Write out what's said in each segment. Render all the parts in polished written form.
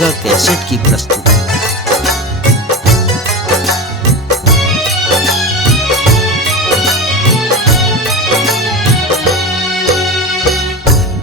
Ganga cassette की प्रस्तुति।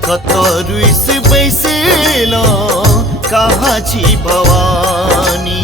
कतरुइस बैसेला कहाँ छी भवानी,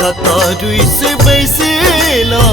कतरुइस बैसेला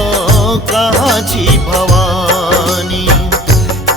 कहाँ छी भवानी,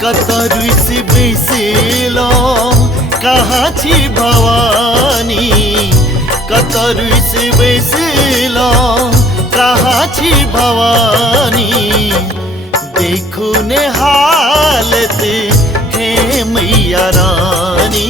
कतरुइस बैसेला कहाँ छी भवानी, कतरुइस बैसेला कहाँ छी भवानी। देखो ने हालत हे मैया रानी,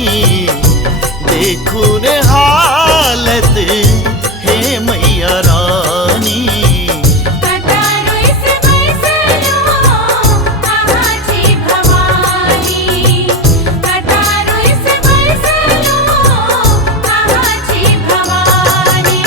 देखो ने हालत हे मैया रानी। कतरुइस बैसेला कहाँ छी भवानी, कतरुइस बैसेला कहाँ छी भवानी।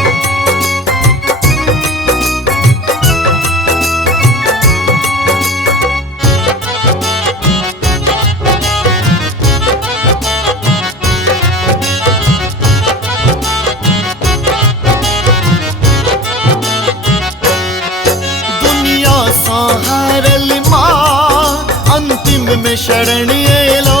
हारल माँ अंतिम में शरण एलो,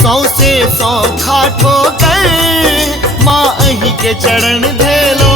सौ से सौ खाठो गए माँ अही के चरण धेलो।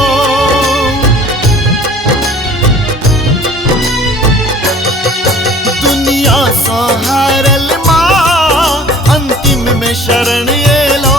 दुनिया सहारल माँ अंतिम में शरण एलो,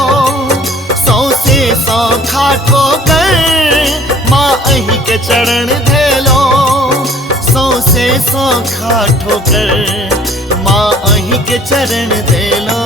सौ से सौ खाठो गए माँ अही के चरण धेलो। सौ से सौ खाठो कर माँ अही के चरण देलो।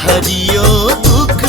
हरियो दुख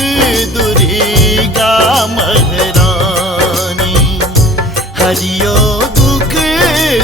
दुर्गा महारानी, हरियो दुख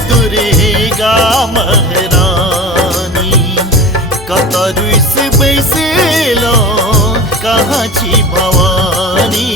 दुर्गा महारानी। कतरुइस बैसेला कहाँ छी भवानी,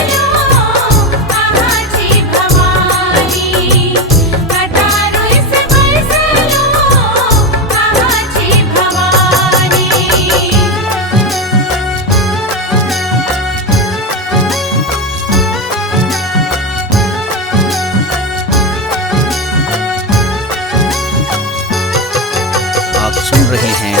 आप सुन रहे हैं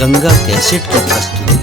गंगा कैसेट की प्रस्तुति।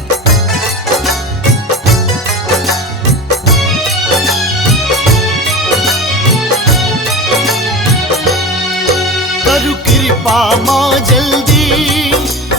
करु कृपा माँ जल्दी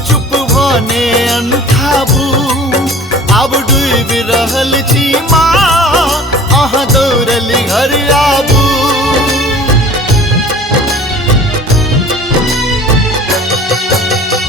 चुप भने अंठाबू, अब डूब रहल छी माँ अहाँ दौड़ल घर आबू।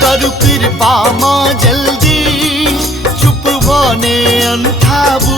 करु कृपा माँ जल्दी चुप भने अंठाबू,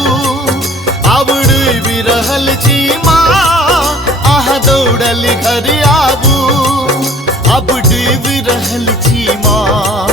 अब डूब रहल छी माँ अहाँ दौड़ल घर आबू। अब डूब रहल छी माँ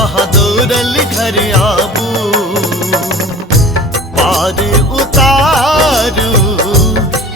अहाँ दौड़ल घर आबू। पार उतारू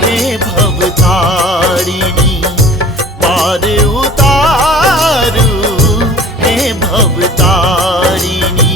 हे भवतारिणी, पार उतारू हे भवतारिणी।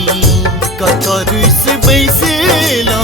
कतरुइस बैसेला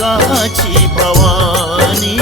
कहाँ छी भवानी,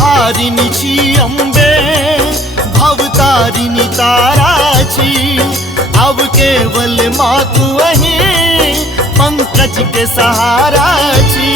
तारिणी छी अम्बे भवतारिणी तारा छी। अब केवल माँ तू अही पंकज के सहारा छी।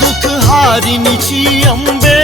दुख हारिणी छी अम्बे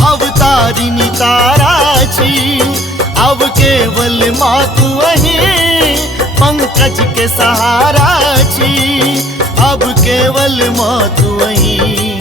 भवतारिणी तारा छी। केवल मातु अहीं पंकज के सहारा छी। अब केवल मातु अहीं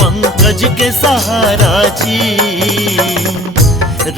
पंकज के सहारा छी।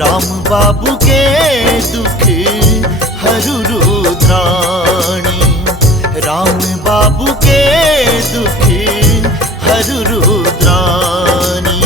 राम बाबू के दुख हरू रुद्राणी, राम बाबू के दुख हरू रुद्राणी।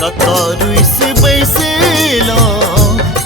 कतरु से बैसलो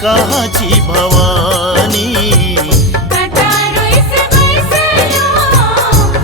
कहाँ छी भवानी, कटारो इस बैसलो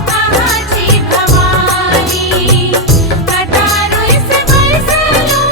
कहाँ छी भवानी, कटारो इस बैसलो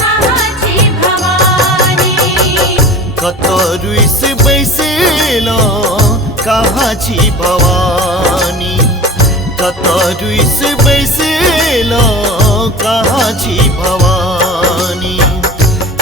कहाँ छी भवानी। कतरु से बैसलो कहाँ छी भवानी, कतरु से बैसलो कहाँ छी भवानी।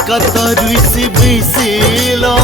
कतरु से बैसलो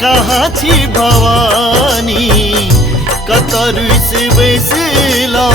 कहाँ छी भवानी, कतरु से बैसलो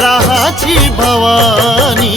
कहाँ छी भवानी।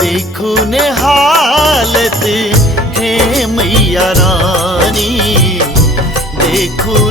देखो ने हालत है मैया रानी, देखो